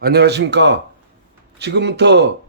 안녕하십니까. 지금부터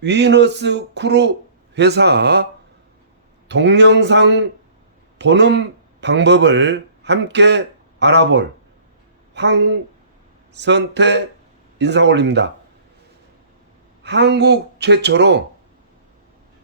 위너스 크루 회사 동영상 보는 방법을 함께 알아볼 황선태 인사 올립니다. 한국 최초로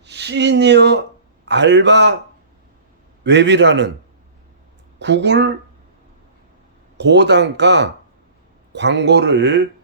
시니어 알바 웹이라는 구글 고단가 광고를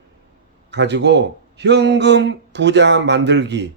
가지고 현금 부자 만들기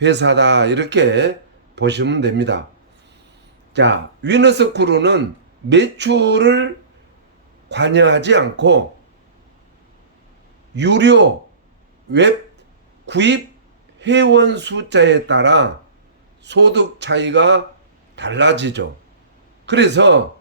회사다, 이렇게 보시면 됩니다. 자, 위너스 크루는 매출을 관여하지 않고 유료 웹 구입 회원 숫자에 따라 소득 차이가 달라지죠. 그래서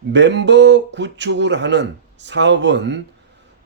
멤버 구축을 하는 사업은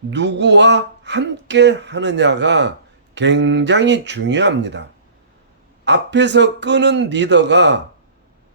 누구와 함께 하느냐가 굉장히 중요합니다. 앞에서 끄는 리더가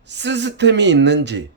시스템이 있는지,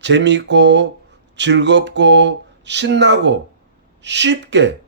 재미있고 즐겁고 신나고 쉽게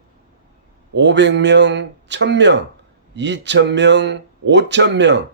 500명, 1000명, 2000명, 5000명,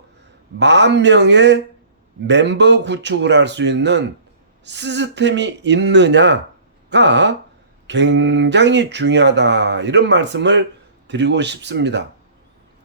10,000명의 멤버 구축을 할 수 있는 시스템이 있느냐가 굉장히 중요하다, 이런 말씀을 드리고 싶습니다.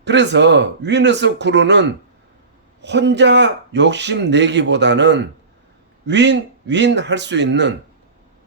그래서 위너스 크루는 혼자 욕심내기보다는 윈윈 할 수 있는,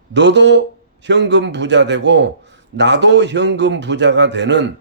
너도 현금 부자 되고 나도 현금 부자가 되는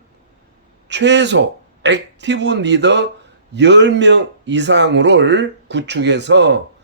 최소 액티브 리더 10명 이상을 구축해서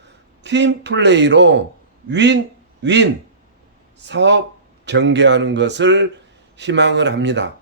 팀플레이로 윈윈 사업 전개하는 것을 희망을 합니다.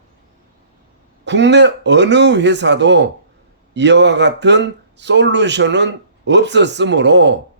국내 어느 회사도 이와 같은 솔루션은 없었으므로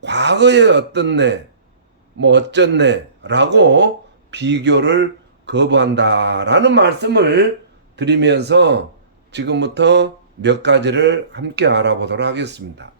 과거에 어떻네, 뭐 어쩌네 라고 비교를 거부한다라는 말씀을 드리면서 지금부터 몇 가지를 함께 알아보도록 하겠습니다.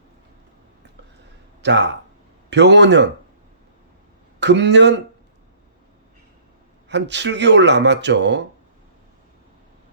자, 병원년 금년 한 7개월 남았죠.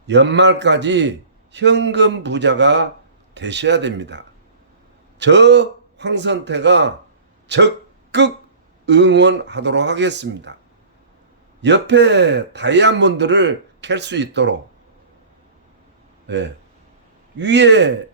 연말까지 현금 부자가 되셔야 됩니다. 저 황선태가 적극 응원하도록 하겠습니다. 옆에 다이아몬드를 캘 수 있도록, 위에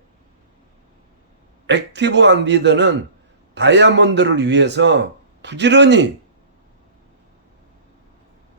액티브한 리더는 다이아몬드를 위해서 부지런히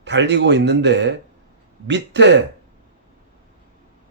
달리고 있는데, 밑에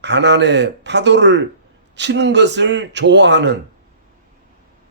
가난의 파도를 치는 것을 좋아하는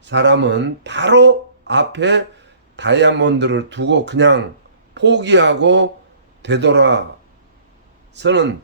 사람은 바로 앞에 다이아몬드를 두고 그냥 포기하고 되돌아서는,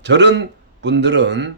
저런 분들은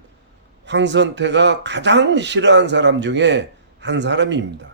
황선태가 가장 싫어하는 사람 중에 한 사람입니다.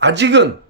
아직은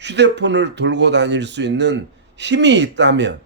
휴대폰을 들고 다닐 수 있는 힘이 있다면,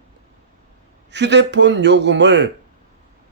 휴대폰 요금을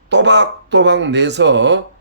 또박또박 내서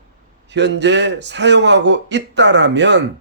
현재 사용하고 있다라면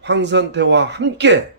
황선태와 함께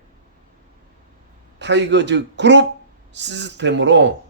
타이거즈 그룹 시스템으로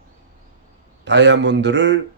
다이아몬드를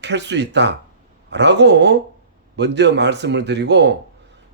캘 수 있다라고 먼저 말씀을 드리고,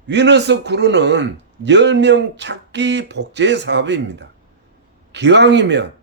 위너스 크루는 10명 찾기 복제 사업입니다. 기왕이면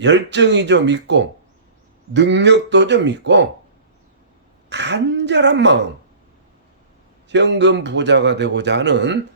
열정이 좀 있고 능력도 좀 있고 간절한 마음, 현금 부자가 되고자 하는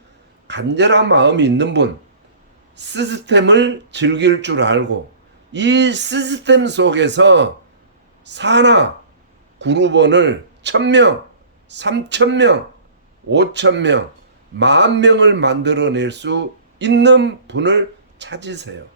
간절한 마음이 있는 분, 시스템을 즐길 줄 알고 이 시스템 속에서 사나 그룹원을 1000명, 3000명, 5000명, 10,000명을 만들어낼 수 있는 분을 찾으세요.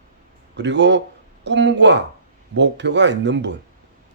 그리고 꿈과 목표가 있는 분,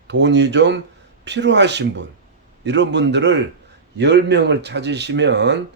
돈이 좀 필요하신 분, 이런 분들을 10명을 찾으시면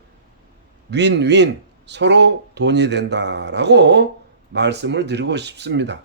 윈윈, 서로 돈이 된다라고 말씀을 드리고 싶습니다.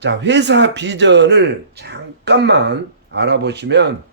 자, 회사 비전을 잠깐만 알아보시면,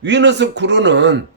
위너스 크루는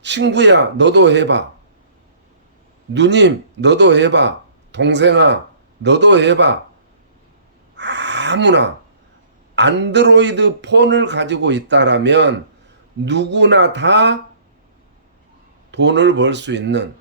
친구야 너도 해봐, 누님 너도 해봐, 동생아 너도 해봐, 아무나 안드로이드 폰을 가지고 있다라면 누구나 다 돈을 벌 수 있는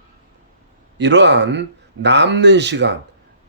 이러한 남는 시간,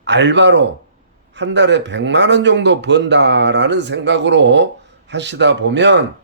알바로 한 달에 100만 원 정도 번다라는 생각으로 하시다 보면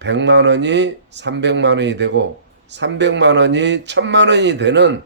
100만 원이 300만 원이 되고 300만 원이 1000만 원이 되는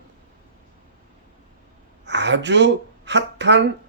아주 핫한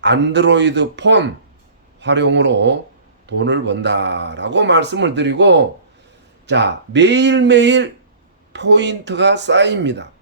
안드로이드 폰 활용으로 돈을 번다라고 말씀을 드리고, 자, 매일매일 포인트가 쌓입니다.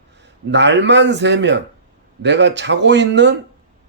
날만 새면 내가 자고 있는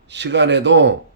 시간에도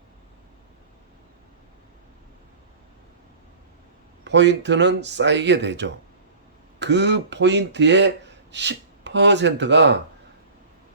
포인트는 쌓이게 되죠. 그 포인트의 10%가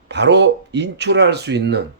바로 인출할 수 있는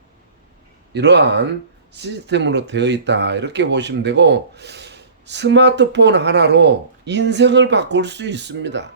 이러한 시스템으로 되어 있다, 이렇게 보시면 되고, 스마트폰 하나로 인생을 바꿀 수 있습니다.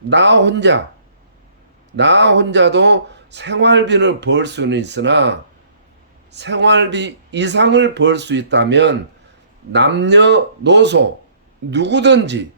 나 혼자도 생활비를 벌 수는 있으나 생활비 이상을 벌 수 있다면 남녀노소 누구든지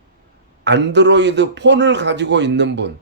안드로이드 폰을 가지고 있는 분,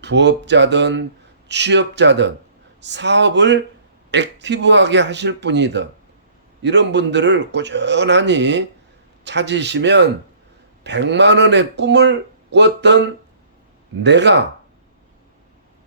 부업자든 취업자든 사업을 액티브하게 하실 분이든 이런 분들을 꾸준하니 찾으시면 100만 원의 꿈을 꿨던 내가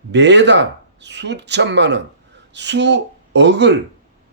매달 수천만 원, 수억을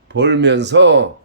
벌면서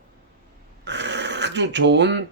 아주 좋은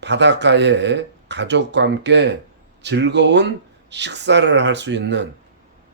바닷가에 가족과 함께 즐거운 식사를 할 수 있는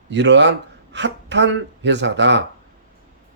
이러한 핫한 회사다.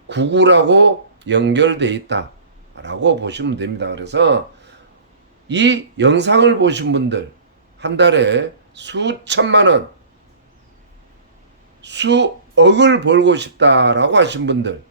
구글하고 연결되어 있다라고 보시면 됩니다. 그래서 이 영상을 보신 분들, 한 달에 수천만 원, 수억을 벌고 싶다라고 하신 분들,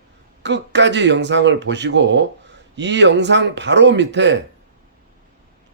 끝까지 영상을 보시고 이 영상 바로 밑에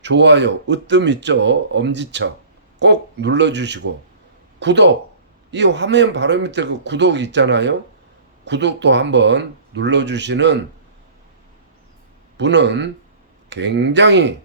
좋아요, 으뜸 있죠? 엄지척 꼭 눌러주시고, 구독, 이 화면 바로 밑에 그 구독 있잖아요. 구독도 한번 눌러주시는 분은 굉장히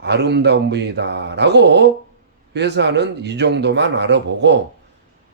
아름다운 분이다 라고 회사는 이 정도만 알아보고,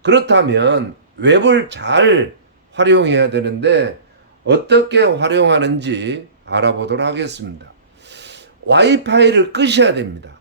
그렇다면 웹을 잘 활용해야 되는데 어떻게 활용하는지 알아보도록 하겠습니다. 와이파이를 끄셔야 됩니다.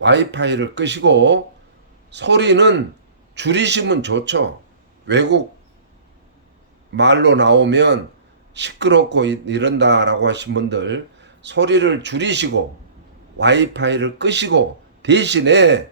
와이파이를 끄시고 소리는 줄이시면 좋죠. 외국 말로 나오면 시끄럽고 이런다라고 하신 분들 소리를 줄이시고 와이파이를 끄시고, 대신에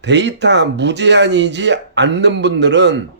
데이터 무제한이지 않는 분들은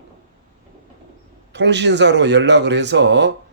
통신사로 연락을 해서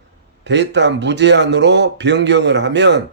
데이터 무제한으로 변경을 하면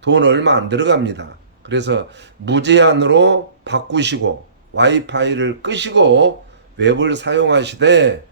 돈 얼마 안 들어갑니다. 그래서 무제한으로 바꾸시고 와이파이를 끄시고 웹을 사용하시되,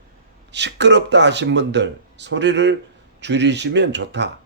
시끄럽다 하신 분들 소리를 줄이시면 좋다.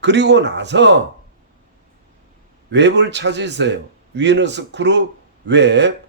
그리고 나서 웹을 찾으세요. 위너스크루 웹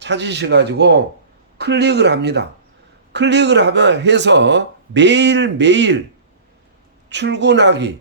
찾으셔가지고 클릭을 합니다. 클릭을 하면 해서 매일매일 출근하기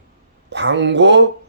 광고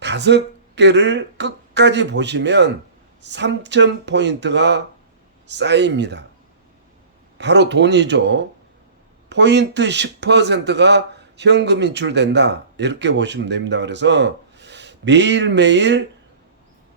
5개를 끝까지 보시면 3,000포인트가 쌓입니다. 바로 돈이죠. 포인트 10%가 현금 인출된다, 이렇게 보시면 됩니다. 그래서 매일매일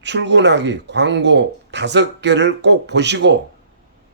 출근하기 광고 5개를 꼭 보시고,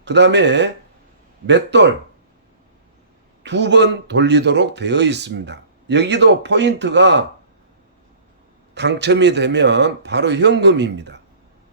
그 다음에 맷돌 2번 돌리도록 되어 있습니다. 여기도 포인트가 당첨이 되면 바로 현금입니다.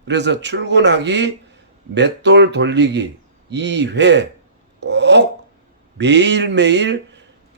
그래서 출근하기 맷돌 돌리기 2회 꼭 매일매일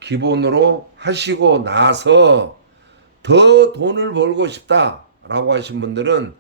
기본으로 하시고 나서 더 돈을 벌고 싶다라고 하신 분들은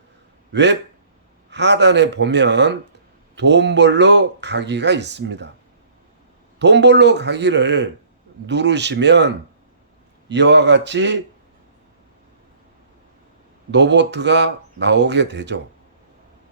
웹 하단에 보면 돈 벌러 가기가 있습니다. 돈 벌러 가기를 누르시면 이와 같이 로봇가 나오게 되죠.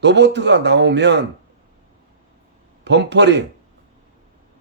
로봇가 나오면 범퍼링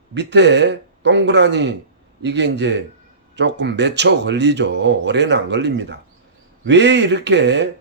밑에 동그라미 이게 이제 조금 몇 초 걸리죠. 오래는 안 걸립니다. 왜 이렇게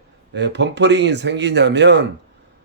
범퍼링이 생기냐면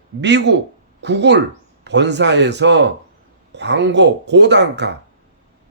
미국 구글 본사에서 광고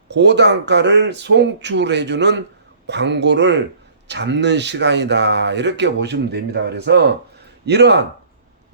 고단가를 송출해주는 광고를 잡는 시간이다. 이렇게 보시면 됩니다. 그래서 이러한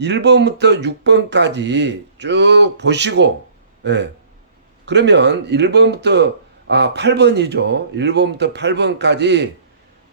1번부터 6번까지 쭉 보시고, 그러면 8번이죠. 1번부터 8번까지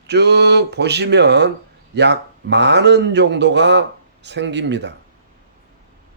쭉 보시면 약 10,000원 정도가 생깁니다.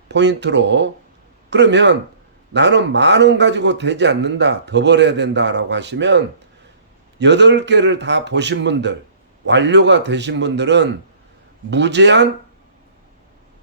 포인트로. 그러면 나는 10,000원 가지고 되지 않는다, 더 벌어야 된다라고 하시면 8개를 다 보신 분들, 완료가 되신 분들은 무제한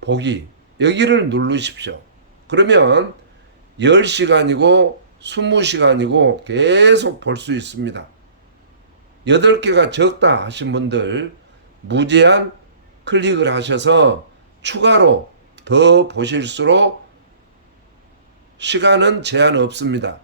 보기 여기를 누르십시오. 그러면 10시간이고 20시간이고 계속 볼 수 있습니다. 8개가 적다 하신 분들 무제한 클릭을 하셔서 추가로 더 보실수록 시간은 제한 없습니다.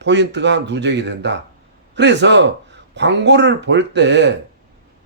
포인트가 누적이 된다. 그래서 광고를 볼 때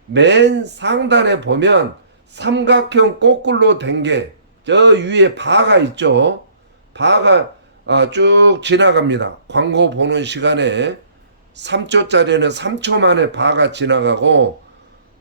맨 상단에 보면 삼각형 거꾸로 된 게 저 위에 바가 있죠. 바가 쭉 지나갑니다. 광고 보는 시간에 3초짜리는 3초 만에 바가 지나가고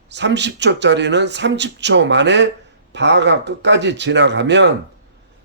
30초짜리는 30초 만에 바가 끝까지 지나가면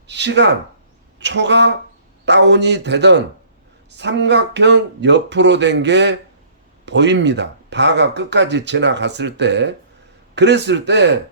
시간, 초가 다운이 되던 삼각형 옆으로 된 게 보입니다. 바가 끝까지 지나갔을 때, 그랬을 때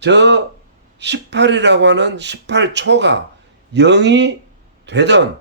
저 18이라고 하는 18초가 0이 되던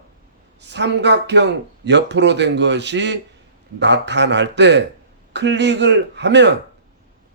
삼각형 옆으로 된 것이 나타날 때 클릭을 하면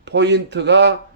포인트가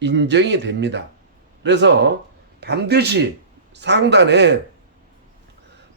인정이 됩니다. 그래서 반드시 상단에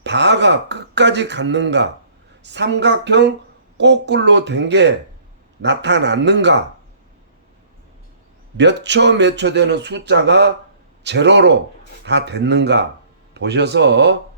바가 끝까지 갔는가, 삼각형 거꾸로 된 게 나타났는가, 몇 초 되는 숫자가 제로로 다 됐는가 보셔서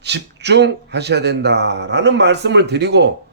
집중하셔야 된다라는 말씀을 드리고,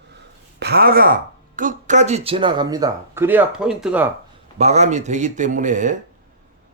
바가 끝까지 지나갑니다. 그래야 포인트가 마감이 되기 때문에.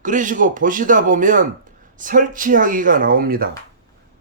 그러시고 보시다 보면 설치하기가 나옵니다.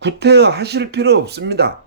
구태여 하실 필요 없습니다.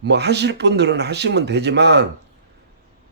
뭐 하실 분들은 하시면 되지만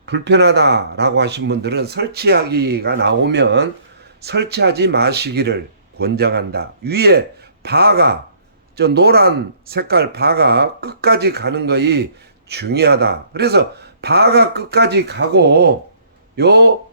불편하다라고 하신 분들은 설치하기가 나오면 설치하지 마시기를 권장한다. 위에 바가, 저 노란 색깔 바가 끝까지 가는 것이 중요하다. 그래서 바가 끝까지 가고 요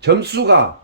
점수가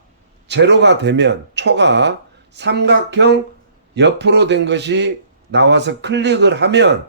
제로가 되면, 초가 삼각형 옆으로 된 것이 나와서 클릭을 하면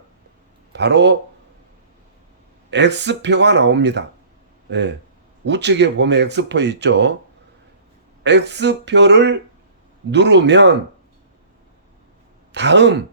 바로 X표가 나옵니다. 우측에 보면 X표 있죠. X표를 누르면 다음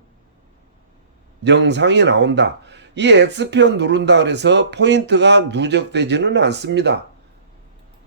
영상이 나온다. 이 X표 누른다 그래서 포인트가 누적되지는 않습니다.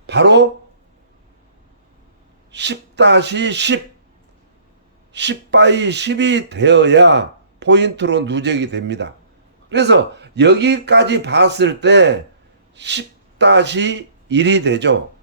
바로 10-10, 10/10이 되어야 포인트로 누적이 됩니다. 그래서 여기까지 봤을 때 10-1이 되죠.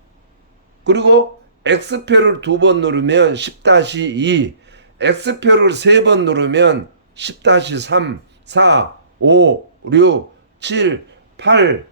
그리고 X표를 2번 누르면 10-2, X표를 3번 누르면 10-3, 4, 5, 6, 7, 8,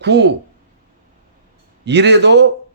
9. 이래도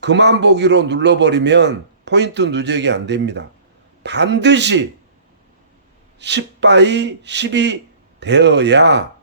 그만 보기로 눌러버리면 포인트 누적이 안 됩니다. 반드시 10/10이 되어야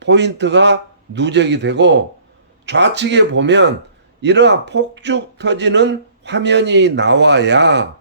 포인트가 누적이 되고, 좌측에 보면 이러한 폭죽 터지는 화면이 나와야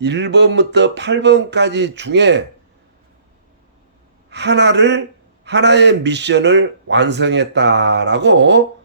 1번부터 8번까지 중에 하나의 미션을 완성했다라고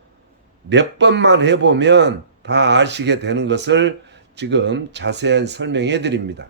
몇 번만 해보면 다 아시게 되는 것을 지금 자세히 설명해 드립니다.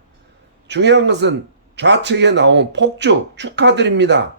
중요한 것은 좌측에 나온 폭죽 축하드립니다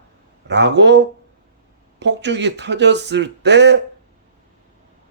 라고 폭죽이 터졌을 때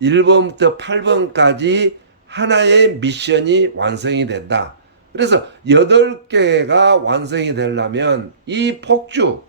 1번부터 8번까지 하나의 미션이 완성이 된다. 그래서 8개가 완성이 되려면 이 폭죽이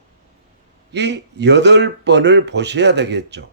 8번을 보셔야 되겠죠.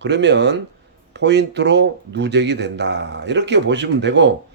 그러면 포인트로 누적이 된다. 이렇게 보시면 되고,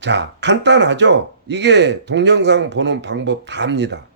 자, 간단하죠? 이게 동영상 보는 방법 다입니다.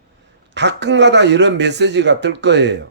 가끔가다 이런 메시지가 뜰 거예요.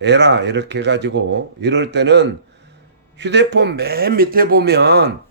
에라 이렇게 해가지고 이럴 때는 휴대폰 맨 밑에 보면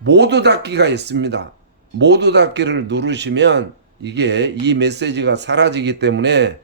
모두 닫기가 있습니다. 모두 닫기를 누르시면 이게 이 메시지가 사라지기 때문에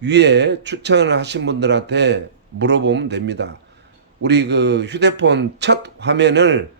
위에 추천을 하신 분들한테 물어보면 됩니다. 우리 그 휴대폰 첫 화면을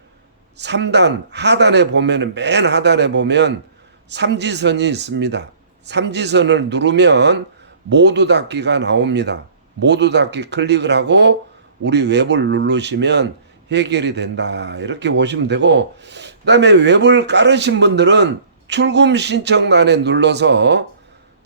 3단 하단에 보면은 맨 하단에 보면 삼지선이 있습니다. 삼지선을 누르면 모두 닫기가 나옵니다. 모두 닫기 클릭을 하고 우리 웹을 누르시면 해결이 된다. 이렇게 보시면 되고, 그 다음에 웹을 깔으신 분들은 출금 신청란에 눌러서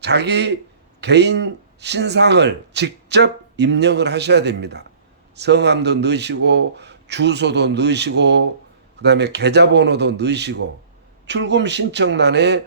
자기 개인 신상을 직접 입력을 하셔야 됩니다. 성함도 넣으시고 주소도 넣으시고 그 다음에 계좌번호도 넣으시고 출금 신청란에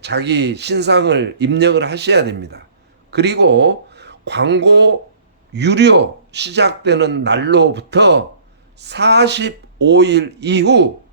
자기 신상을 입력을 하셔야 됩니다. 그리고 광고 유료 시작되는 날로부터 45일 이후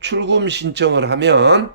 출금 신청을 하면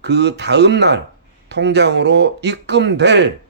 그 다음날 통장으로 입금될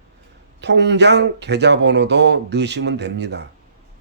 통장 계좌번호도 넣으시면 됩니다.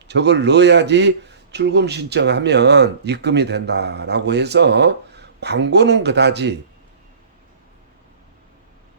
저걸 넣어야지 출금 신청하면 입금이 된다라고 해서 광고는 그다지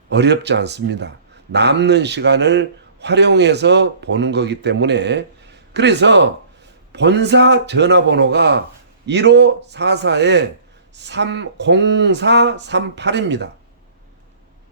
어렵지 않습니다. 남는 시간을 활용해서 보는 거기 때문에. 그래서 본사 전화번호가 1544-0438입니다.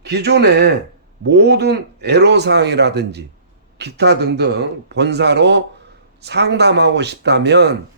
기존에 모든 애로사항이라든지 기타 등등 본사로 상담하고 싶다면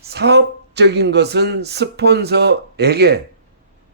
사업적인 것은 스폰서에게,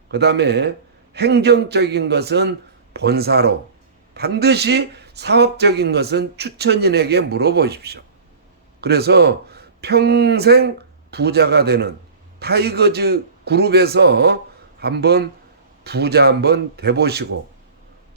그 다음에 행정적인 것은 본사로, 반드시 사업적인 것은 추천인에게 물어보십시오. 그래서 평생 부자가 되는 타이거즈 그룹에서 한번 부자 한번 돼보시고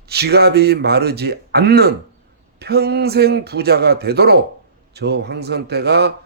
지갑이 마르지 않는 평생 부자가 되도록 저 황선태가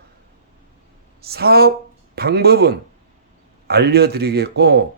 사업 방법은 알려드리겠고,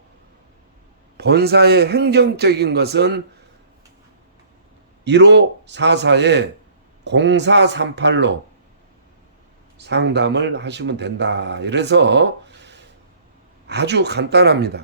본사의 행정적인 것은 1544-0438로 상담을 하시면 된다. 이래서 아주 간단합니다.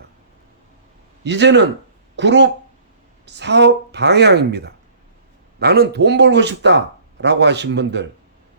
이제는 그룹 사업 방향입니다. 나는 돈 벌고 싶다 라고 하신 분들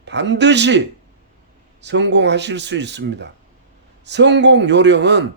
반드시 성공하실 수 있습니다. 성공 요령은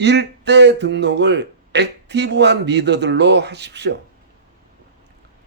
1대 등록을 액티브한 리더들로 하십시오.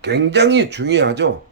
굉장히 중요하죠.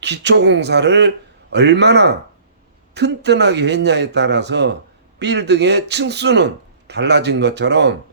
기초공사를 얼마나 튼튼하게 했냐에 따라서 빌딩의 층수는 달라진 것처럼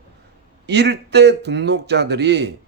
1대 등록자들이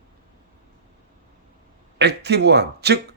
액티브한, 즉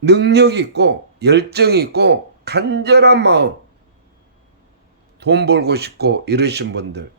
능력 있고 열정이 있고 간절한 마음, 돈 벌고 싶고 이러신 분들,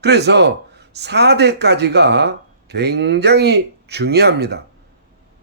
그래서 4대까지가 굉장히 중요합니다.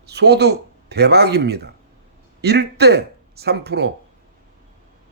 소득 대박입니다. 1대 3%,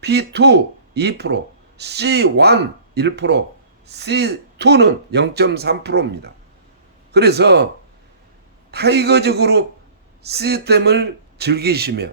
P2 2%, C1 1%, C2는 0.3%입니다. 그래서 타이거즈 그룹 시스템을 즐기시며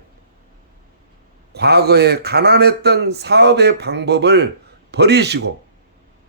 과거에 가난했던 사업의 방법을 버리시고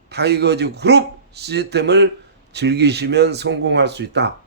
타이거즈 그룹 시스템을 즐기시면 성공할 수 있다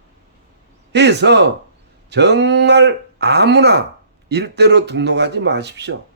해서 정말 아무나 일대로 등록하지 마십시오.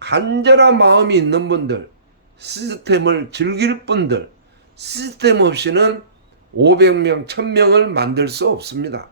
간절한 마음이 있는 분들, 시스템을 즐길 분들, 시스템 없이는 500명, 1000명을 만들 수 없습니다.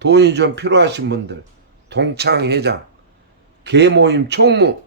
돈이 좀 필요하신 분들, 동창회장, 계모임 총무,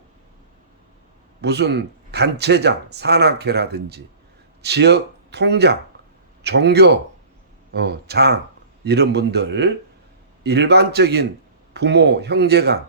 무슨 단체장, 산악회라든지 지역 통장, 종교 장, 이런 분들, 일반적인 부모, 형제간,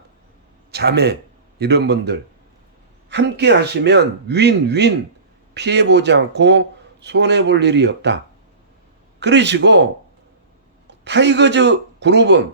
자매 이런 분들 함께 하시면 윈윈 피해보지 않고 손해볼 일이 없다. 그러시고 타이거즈 그룹은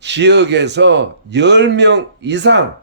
지역에서 10명 이상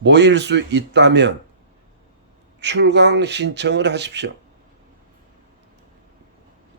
모일 수 있다면 출강 신청을 하십시오.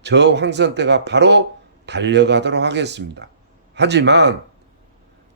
저 황선태가 바로 달려가도록 하겠습니다. 하지만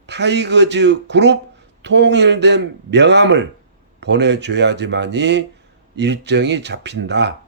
타이거즈 그룹 통일된 명함을 보내줘야지만이 일정이 잡힌다.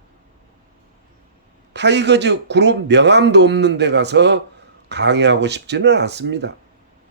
타이거즈 그룹 명함도 없는 데 가서 강의하고 싶지는 않습니다.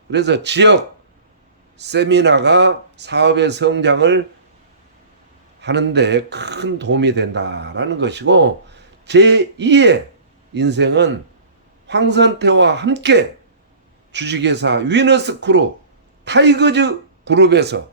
그래서 지역 세미나가 사업의 성장을 하는데 큰 도움이 된다라는 것이고, 제2의 인생은 황선태와 함께 주식회사 위너스그룹 타이거즈 그룹에서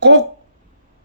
꼭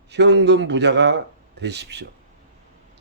현금 부자가 되십시오.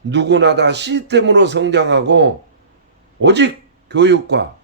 누구나 다 시스템으로 성장하고 오직 교육과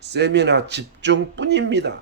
세미나 집중뿐입니다.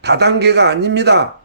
다단계가 아닙니다.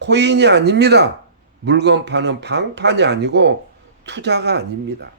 코인이 아닙니다. 물건 파는 방판이 아니고 투자가 아닙니다.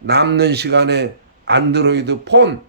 남는 시간에 안드로이드 폰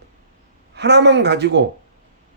하나만 가지고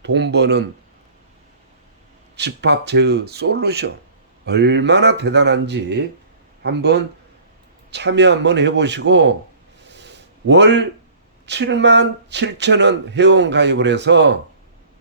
돈 버는 집합 제휴 솔루션 얼마나 대단한지 한번 참여 한번 해보시고, 월 77,000원 회원 가입을 해서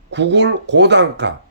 구글 고단가를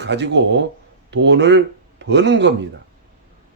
가지고 돈을 버는 겁니다.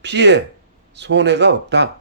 피해 손해가 없다.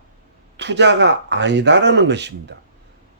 투자가 아니다라는 것입니다.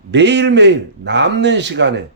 매일매일 남는 시간에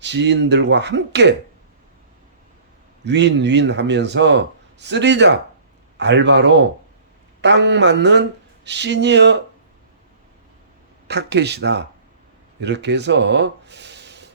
지인들과 함께 윈윈 하면서 쓰리잡 알바로 딱 맞는 시니어 타켓이다. 이렇게 해서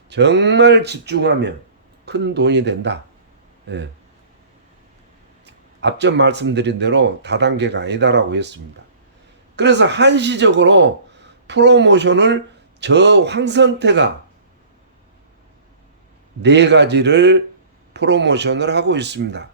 정말 집중하면 큰 돈이 된다. 예. 앞전 말씀드린 대로 다단계가 아니다라고 했습니다. 그래서 한시적으로 프로모션을 저 황선태가 4가지를 프로모션을 하고 있습니다.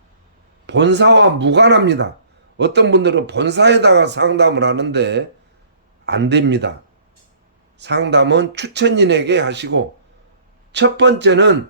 본사와 무관합니다. 어떤 분들은 본사에다가 상담을 하는데 안 됩니다. 상담은 추천인에게 하시고, 첫 번째는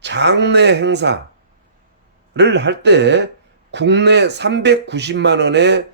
장내 행사를 할 때 국내 390만 원의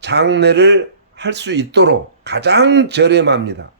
장례를 할 수 있도록 가장 저렴합니다.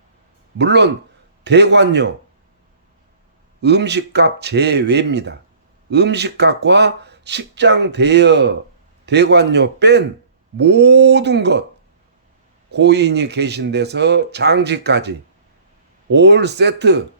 물론 대관료, 음식값 제외입니다. 음식값과 식장 대여, 대관료 뺀 모든 것, 고인이 계신 데서 장지까지 올 세트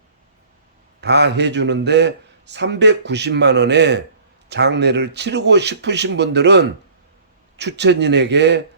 다 해주는데 390만 원에 장례를 치르고 싶으신 분들은 추천인에게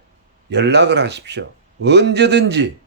연락을 하십시오. 언제든지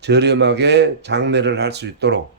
저렴하게 장례를 할 수 있도록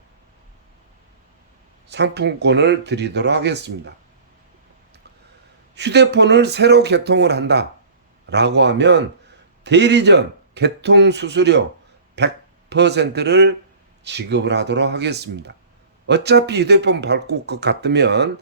상품권을 드리도록 하겠습니다. 휴대폰을 새로 개통을 한다 라고 하면 대리점 개통 수수료 100%를 지급을 하도록 하겠습니다. 어차피 휴대폰 바꿀 것 같으면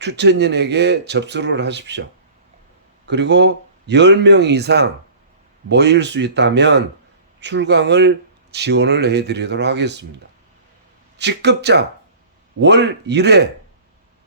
추천인에게 접수를 하십시오. 그리고 10명 이상 모일 수 있다면 출강을 지원을 해드리도록 하겠습니다. 직급자 월 1회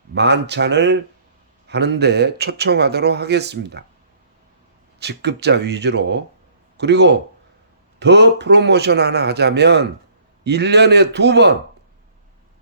만찬을 하는데 초청하도록 하겠습니다. 직급자 위주로. 그리고 더 프로모션 하나 하자면 1년에 2번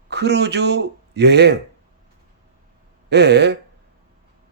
크루즈 여행에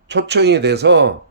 초청이 돼서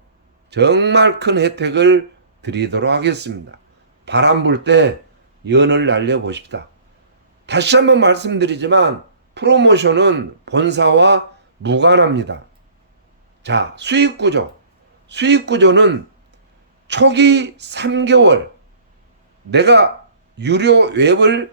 정말 큰 혜택을 드리도록 하겠습니다. 바람 불 때 연을 날려보십시다. 다시 한번 말씀드리지만 프로모션은 본사와 무관합니다. 자, 수익구조. 수익구조는 초기 3개월 내가 유료 웹을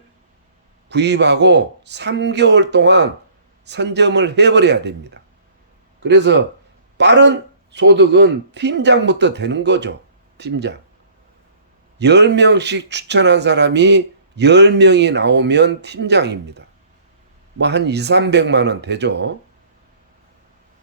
구입하고 3개월 동안 선점을 해버려야 됩니다. 그래서 빠른 소득은 팀장부터 되는 거죠. 팀장. 10명씩 추천한 사람이 10명이 나오면 팀장입니다. 뭐 한 200~300만 원 되죠.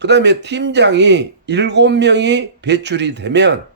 그 다음에 팀장이 7명이 배출이 되면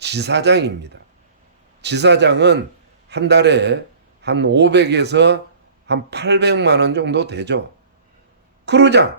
지사장입니다. 지사장은 한 달에 한 500에서 한 800만 원 정도 되죠. 크루장,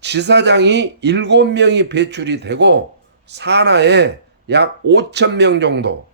지사장이 7명이 배출이 되고 산하에 약 5천 명 정도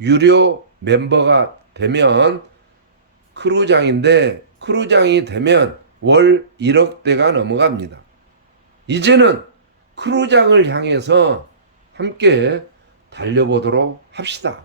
유료 멤버가 되면 크루장인데, 크루장이 되면 월 1억대가 넘어갑니다. 이제는 크루장을 향해서 함께 달려보도록 합시다.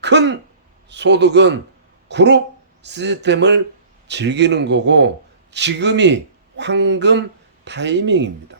큰 소득은 그룹 시스템을 즐기는 거고 지금이 황금 타이밍입니다.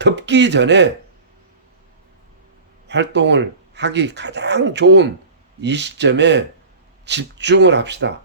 덥기 전에 활동을 하기 가장 좋은 이 시점에 집중을 합시다.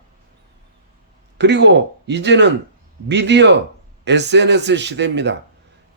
그리고 이제는 미디어 SNS 시대입니다.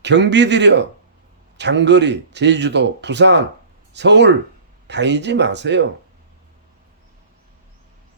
경비 들여 장거리, 제주도, 부산, 서울 다니지 마세요.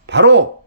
바로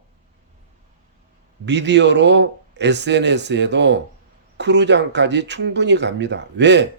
미디어로 SNS에도 크루장까지 충분히 갑니다. 왜?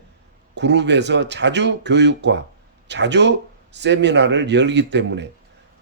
그룹에서 자주 교육과 자주 세미나를 열기 때문에.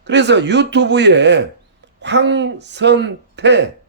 그래서 유튜브에 황선태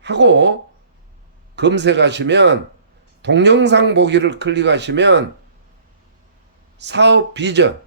하고 검색하시면 동영상 보기를 클릭하시면 사업 비전,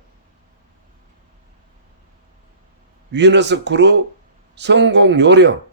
위너스 크루 성공 요령,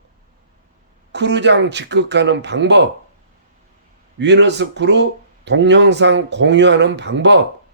크루장 직급 가는 방법, 위너스 크루 동영상 공유하는 방법,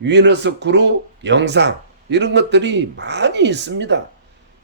위너스 크루 영상, 이런 것들이 많이 있습니다.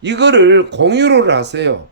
이거를 공유를 하세요.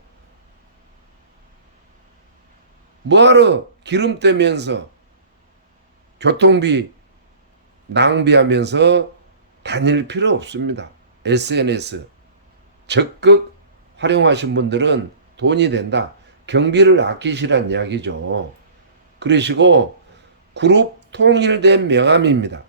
뭐하러 기름 떼면서 교통비 낭비하면서 다닐 필요 없습니다. SNS 적극 활용하신 분들은 돈이 된다. 경비를 아끼시란 이야기죠. 그러시고 그룹 통일된 명함입니다.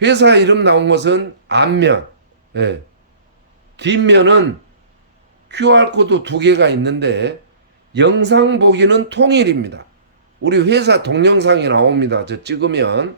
회사 이름 나온 것은 앞면, 예. 뒷면은 QR코드 2개가 있는데 영상 보기는 통일입니다. 우리 회사 동영상이 나옵니다. 저 찍으면.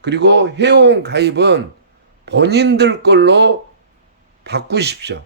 그리고 회원 가입은 본인들 걸로 바꾸십시오.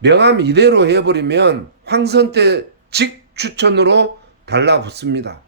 명함 이대로 해버리면 황선태 직 추천으로 달라붙습니다.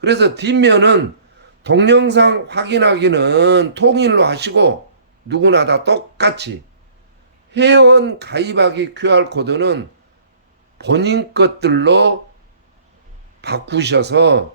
그래서 뒷면은 동영상 확인하기는 통일로 하시고 누구나 다 똑같이, 회원 가입하기 QR코드는 본인 것들로 바꾸셔서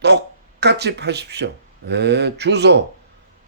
똑같이 파십시오. 예, 주소,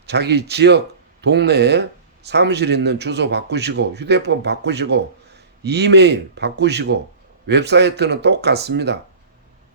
자기 지역, 동네에 사무실 있는 주소 바꾸시고, 휴대폰 바꾸시고, 이메일 바꾸시고, 웹사이트는 똑같습니다.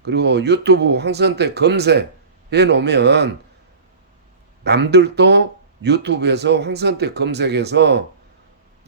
그리고 유튜브 황선태 검색해 놓으면 남들도 유튜브에서 황선태 검색해서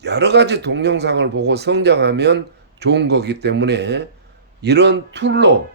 여러 가지 동영상을 보고 성장하면 좋은 거기 때문에 이런 툴로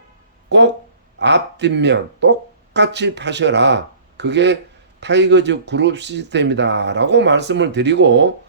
꼭 앞뒷면 똑같이 파셔라. 그게 타이거즈 그룹 시스템이다 라고 말씀을 드리고,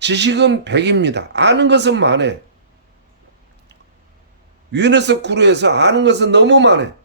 지식은 100입니다. 아는 것은 많아. 위너스 크루에서 아는 것은 너무 많아.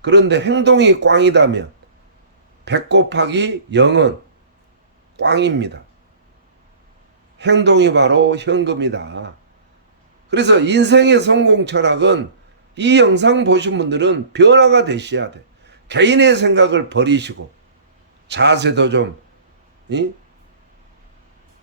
그런데 행동이 꽝이다면 100 곱하기 0은 꽝입니다. 행동이 바로 현금이다. 그래서 인생의 성공 철학은 이 영상 보신 분들은 변화가 되셔야 돼. 개인의 생각을 버리시고 자세도 좀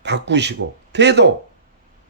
바꾸시고 태도,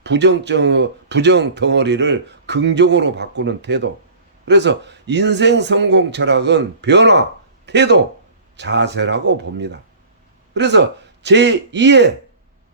부정 덩어리를 긍정으로 바꾸는 태도. 그래서 인생 성공 철학은 변화, 태도, 자세라고 봅니다. 그래서 제2의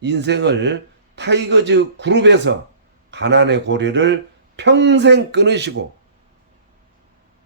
인생을 타이거즈 그룹에서 가난의 고리를 평생 끊으시고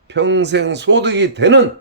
평생 소득이 되는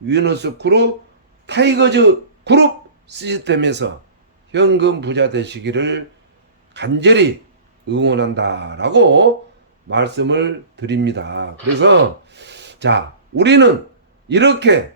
위너스 크루 타이거즈 그룹 시스템에서 현금 부자 되시기를 간절히 응원한다라고 말씀을 드립니다. 그래서 자, 우리는 이렇게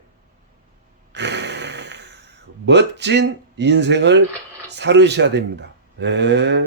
멋진 인생을 살으셔야 됩니다. 예.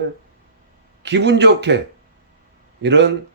기분 좋게 이런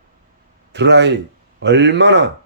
드라이 얼마나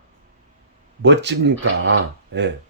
멋집니까? 예.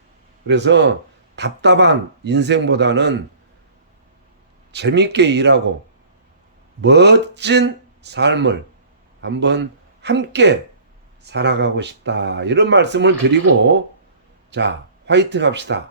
그래서 답답한 인생보다는 재밌게 일하고 멋진 삶을 한번 함께 살아가고 싶다. 이런 말씀을 드리고, 자, 화이팅 합시다.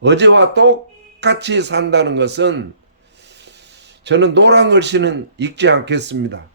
어제와 똑같이 산다는 것은 저는 노란 글씨는 읽지 않겠습니다.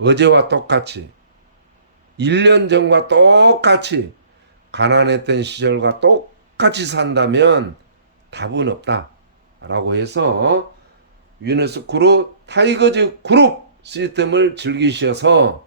어제와 똑같이 1년 전과 똑같이 가난했던 시절과 똑같이 산다면 답은 없다 라고 해서 위너스 그룹 타이거즈 그룹 시스템을 즐기셔서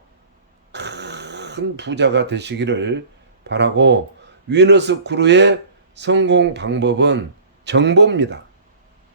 큰 부자가 되시기를 바라고, 위너스 그룹의 성공 방법은 정보입니다.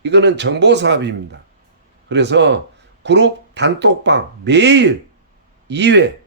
이거는 정보 사업입니다. 그래서 그룹 단톡방 매일 2회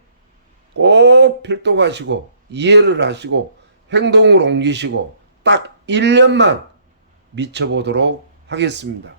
꼭 필독하시고 이해를 하시고 행동을 옮기시고 딱 1년만 미쳐보도록 하겠습니다.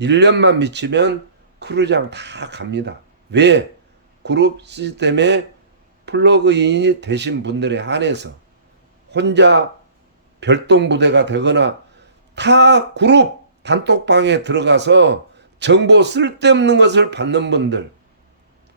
1년만 미치면 크루장 다 갑니다. 왜? 그룹 시스템에 플러그인이 되신 분들에 한해서 혼자 별똥부대가 되거나 타 그룹 단톡방에 들어가서 정보 쓸데없는 것을 받는 분들,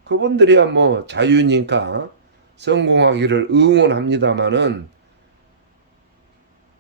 그분들이야 뭐 자유니까 성공하기를 응원합니다마는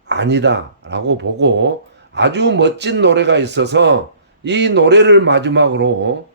아니다라고 보고, 아주 멋진 노래가 있어서 이 노래를 마지막으로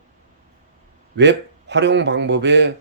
웹 활용 방법의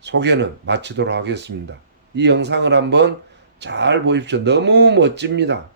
소개는 마치도록 하겠습니다. 이 영상을 한번 잘 보십시오. 너무 멋집니다.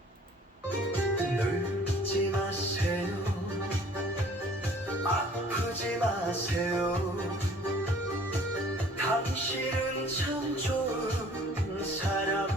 늙지 마세요. 아프지 마세요. 당신은 참 좋은 사람.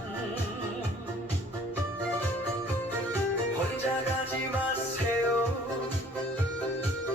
혼자 가지 마세요.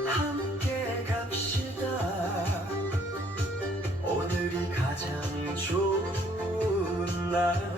함께 갑시다. 오늘이 가장 좋은 날.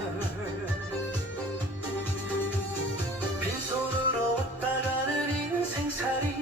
빈손으로 왔다 가는 인생살이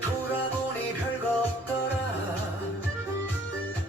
돌아보니 별거 없더라.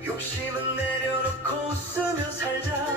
욕심은 내려놓고 웃으며 살자.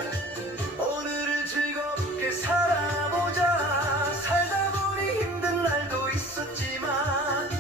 오늘을 즐겁게 살아보자. 살다 보니 힘든 날도 있었지만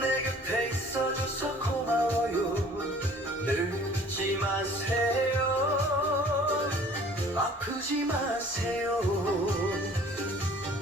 내 곁에 있어줘서 고마워요. 늙지 마세요. 아프지 마세요.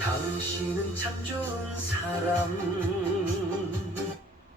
당신은 참 좋은 사람.